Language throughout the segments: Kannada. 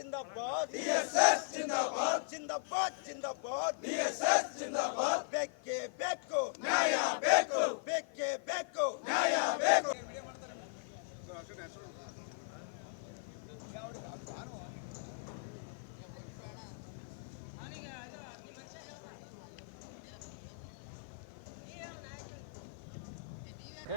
जिंदाबाद DSS जिंदाबाद जिंदाबाद जिंदाबाद DSS जिंदाबाद बेके बेको न्याय बेको बेके बेको न्याय बेको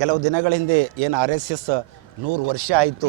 ಕೆಲವು ದಿನಗಳ ಹಿಂದೆ ಏನು RSS 100 ವರ್ಷ ಆಯಿತು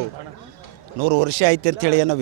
100 ವರ್ಷ ಆಯ್ತು ಅಂತೇಳಿ ಏನೋ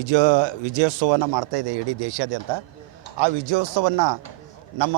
ವಿಜಯೋತ್ಸವವನ್ನು ಮಾಡ್ತಾಯಿದೆ ಇಡೀ ದೇಶಾದ್ಯಂತ. ಆ ವಿಜಯೋತ್ಸವವನ್ನು ನಮ್ಮ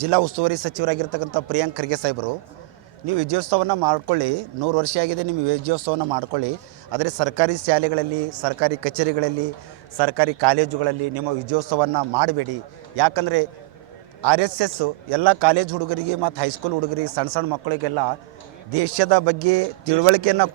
ಜಿಲ್ಲಾ ಉಸ್ತುವಾರಿ ಸಚಿವರಾಗಿರ್ತಕ್ಕಂಥ ಪ್ರಿಯಾಂಕ್ ಖರ್ಗೆ ಸಾಹೇಬರು, ನೀವು ವಿಜಯೋತ್ಸವವನ್ನು ಮಾಡ್ಕೊಳ್ಳಿ, 100 ವರ್ಷ ಆಗಿದೆ, ನಿಮ್ಮ ವಿಜಯೋತ್ಸವವನ್ನು ಮಾಡ್ಕೊಳ್ಳಿ, ಆದರೆ ಸರ್ಕಾರಿ ಶಾಲೆಗಳಲ್ಲಿ, ಸರ್ಕಾರಿ ಕಚೇರಿಗಳಲ್ಲಿ, ಸರ್ಕಾರಿ ಕಾಲೇಜುಗಳಲ್ಲಿ ನಿಮ್ಮ ವಿಜಯೋತ್ಸವವನ್ನು ಮಾಡಬೇಡಿ. ಯಾಕಂದರೆ RSS ಎಲ್ಲ ಕಾಲೇಜ್ ಹುಡುಗರಿಗೆ ಮತ್ತು ಹೈಸ್ಕೂಲ್ ಹುಡುಗರಿಗೆ, ಸಣ್ಣ ಸಣ್ಣ ಮಕ್ಕಳಿಗೆಲ್ಲ ದೇಶದ ಬಗ್ಗೆ ತಿಳುವಳಿಕೆಯನ್ನು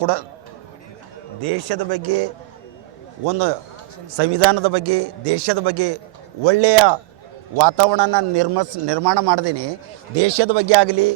ದೇಶದ ಬಗ್ಗೆ, ಒಂದು ಸಂವಿಧಾನದ ಬಗ್ಗೆ, ದೇಶದ ಬಗ್ಗೆ ಒಳ್ಳೆಯ ವಾತಾವರಣನ ನಿರ್ಮಾಣ ಮಾಡ್ದೇನೆ ದೇಶದ ಬಗ್ಗೆ ಆಗಲಿ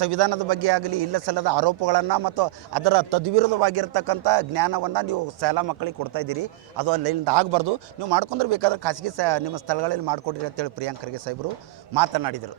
ಸಂವಿಧಾನದ ಬಗ್ಗೆ ಆಗಲಿ ಇಲ್ಲ ಸಲ್ಲದ ಆರೋಪಗಳನ್ನು ಮತ್ತು ಅದರ ತದ್ವಿರುದ್ಧವಾಗಿರ್ತಕ್ಕಂಥ ಜ್ಞಾನವನ್ನು ನೀವು ಶಾಲಾ ಮಕ್ಕಳಿಗೆ ಕೊಡ್ತಾಯಿದ್ದೀರಿ. ಅದು ಅಲ್ಲಿಂದ ಆಗಬಾರ್ದು. ನೀವು ಮಾಡ್ಕೊಂಡ್ರೆ ಬೇಕಾದ್ರೆ ಖಾಸಗಿ ನಿಮ್ಮ ಸ್ಥಳಗಳಲ್ಲಿ ಮಾಡಿಕೊಡ್ರಿ ಅಂತೇಳಿ ಪ್ರಿಯಾಂಕ್ ಖರ್ಗೆ ಸಾಹೇಬರು ಮಾತನಾಡಿದರು.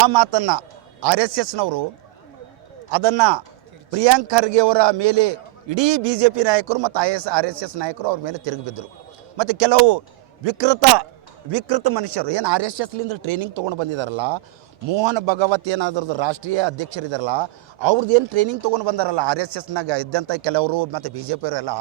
ಆ ಮಾತನ್ನು RSSನವರು ಅದನ್ನು ಪ್ರಿಯಾಂಕ್ ಖರ್ಗೆ ಅವರ ಮೇಲೆ ಇಡೀ BJP ನಾಯಕರು ಮತ್ತು RSS ನಾಯಕರು ಅವ್ರ ಮೇಲೆ ತಿರುಗಿಬಿದ್ದರು. ಮತ್ತು ಕೆಲವು ವಿಕೃತ ಮನುಷ್ಯರು ಏನು RSSಲಿಂದ ಟ್ರೈನಿಂಗ್ ತೊಗೊಂಡು ಬಂದಿದ್ದಾರಲ್ಲ, ಮೋಹನ್ ಭಗವತ್ ಏನಾದ್ರದ್ದು ರಾಷ್ಟ್ರೀಯ ಅಧ್ಯಕ್ಷರಿದ್ದಾರಲ್ಲ, ಅವ್ರದ್ದು ಏನು ಟ್ರೈನಿಂಗ್ ತೊಗೊಂಡು ಬಂದಾರಲ್ಲ RSSನಾಗ ಇದ್ದಂಥ ಕೆಲವರು ಮತ್ತು BJP ಅವರೆಲ್ಲ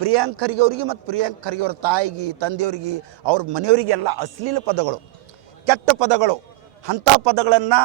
ಪ್ರಿಯಾಂಕ್ ಖರ್ಗೆ ಅವರಿಗೆ ಮತ್ತು ಪ್ರಿಯಾಂಕ್ ಖರ್ಗೆ ಅವ್ರ ತಾಯಿಗೆ, ತಂದೆಯವರಿಗೆ, ಅವ್ರ ಮನೆಯವರಿಗೆಲ್ಲ ಅಶ್ಲೀಲ ಪದಗಳು, ಕೆಟ್ಟ ಪದಗಳು, ಅಂಥ ಪದಗಳನ್ನು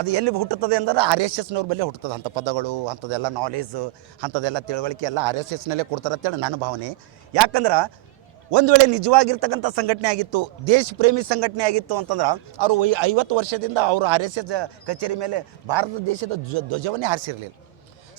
ಅದು ಎಲ್ಲಿ ಹುಟ್ಟುತ್ತದೆ ಅಂದರೆ RSSನವ್ರ ಬಳಿ ಹುಟ್ಟುತ್ತದೆ. ಅಂಥ ಪದಗಳು, ಅಂಥದ್ದೆಲ್ಲ ನಾಲೇಜು, ಅಂಥದ್ದೆಲ್ಲ ತಿಳುವಳಿಕೆ ಎಲ್ಲ RSSನಲ್ಲೇ ಕೊಡ್ತಾರೆ ಅಂತೇಳಿ ನನ್ನ ಭಾವನೆ. ಯಾಕಂದ್ರೆ ಒಂದು ವೇಳೆ ನಿಜವಾಗಿರ್ತಕ್ಕಂಥ ಸಂಘಟನೆ ಆಗಿತ್ತು, ದೇಶ ಪ್ರೇಮಿ ಸಂಘಟನೆ ಆಗಿತ್ತು ಅಂತಂದ್ರೆ ಅವರು 50 ವರ್ಷದಿಂದ ಅವರು RSS ಕಚೇರಿ ಮೇಲೆ ಭಾರತ ದೇಶದ ಧ್ವಜವನ್ನೇ ಹಾರಿಸಿರಲಿಲ್ಲ.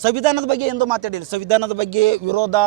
ಸಂವಿಧಾನದ ಬಗ್ಗೆ ಎಂದು ಮಾತಾಡಿಲ್ಲ. ಸಂವಿಧಾನದ ಬಗ್ಗೆ ವಿರೋಧ,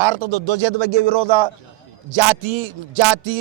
ಭಾರತದ ಧ್ವಜದ ಬಗ್ಗೆ ವಿರೋಧ, ಜಾತಿ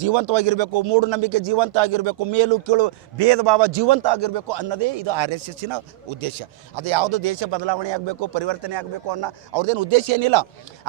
ಜೀವಂತವಾಗಿರಬೇಕು, ಮೂಢನಂಬಿಕೆ ಜೀವಂತ ಆಗಿರಬೇಕು, ಮೇಲು ಕೀಳು ಭೇದ ಭಾವ ಜೀವಂತ ಆಗಿರಬೇಕು ಅನ್ನೋದೇ ಇದು RSSನ ಉದ್ದೇಶ. ಅದು ಯಾವುದೋ ದೇಶ ಬದಲಾವಣೆ ಆಗಬೇಕು, ಪರಿವರ್ತನೆ ಆಗಬೇಕು ಅನ್ನೋ ಅವ್ರದ್ದೇನು ಉದ್ದೇಶ ಏನಿಲ್ಲ.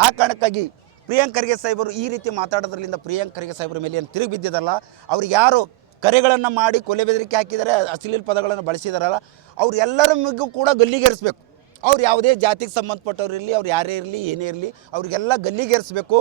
ಆ ಕಾರಣಕ್ಕಾಗಿ ಪ್ರಿಯಾಂಕ್ ಖರ್ಗೆ ಸಾಹೇಬರು ಈ ರೀತಿ ಮಾತಾಡೋದ್ರಿಂದ ಪ್ರಿಯಾಂಕ್ ಖರ್ಗೆ ಸಾಹೇಬರ ಮೇಲೆ ಏನು ತಿರುಗಿ ಬಿದ್ದಿದ್ದಲ್ಲ, ಅವ್ರು ಯಾರು ಕರೆಗಳನ್ನು ಮಾಡಿ ಕೊಲೆ ಬೆದರಿಕೆ ಹಾಕಿದ್ದಾರೆ, ಅಶ್ಲೀಲ ಪದಗಳನ್ನು ಬಳಸಿದಾರಲ್ಲ, ಅವ್ರು ಎಲ್ಲರಿಗೂ ಕೂಡ ಗಲ್ಲಿಗೇರಿಸಬೇಕು. ಅವ್ರು ಯಾವುದೇ ಜಾತಿಗೆ ಸಂಬಂಧಪಟ್ಟವ್ರು ಇರಲಿ, ಅವ್ರು ಯಾರೇ ಇರಲಿ, ಏನೇ ಇರಲಿ, ಅವ್ರಿಗೆಲ್ಲ ಗಲ್ಲಿಗೇರಿಸಬೇಕು,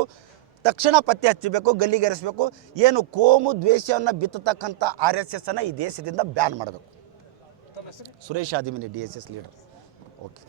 ತಕ್ಷಣ ಪತ್ತೆ ಹಚ್ಚಬೇಕು, ಗಲ್ಲಿಗೇರಿಸಬೇಕು. ಏನು ಕೋಮು ದ್ವೇಷವನ್ನು ಬಿತ್ತತಕ್ಕಂಥ RSSನ್ನು ಈ ದೇಶದಿಂದ ಬ್ಯಾನ್ ಮಾಡಬೇಕು. Suresh Adimani DSS leader. Okay.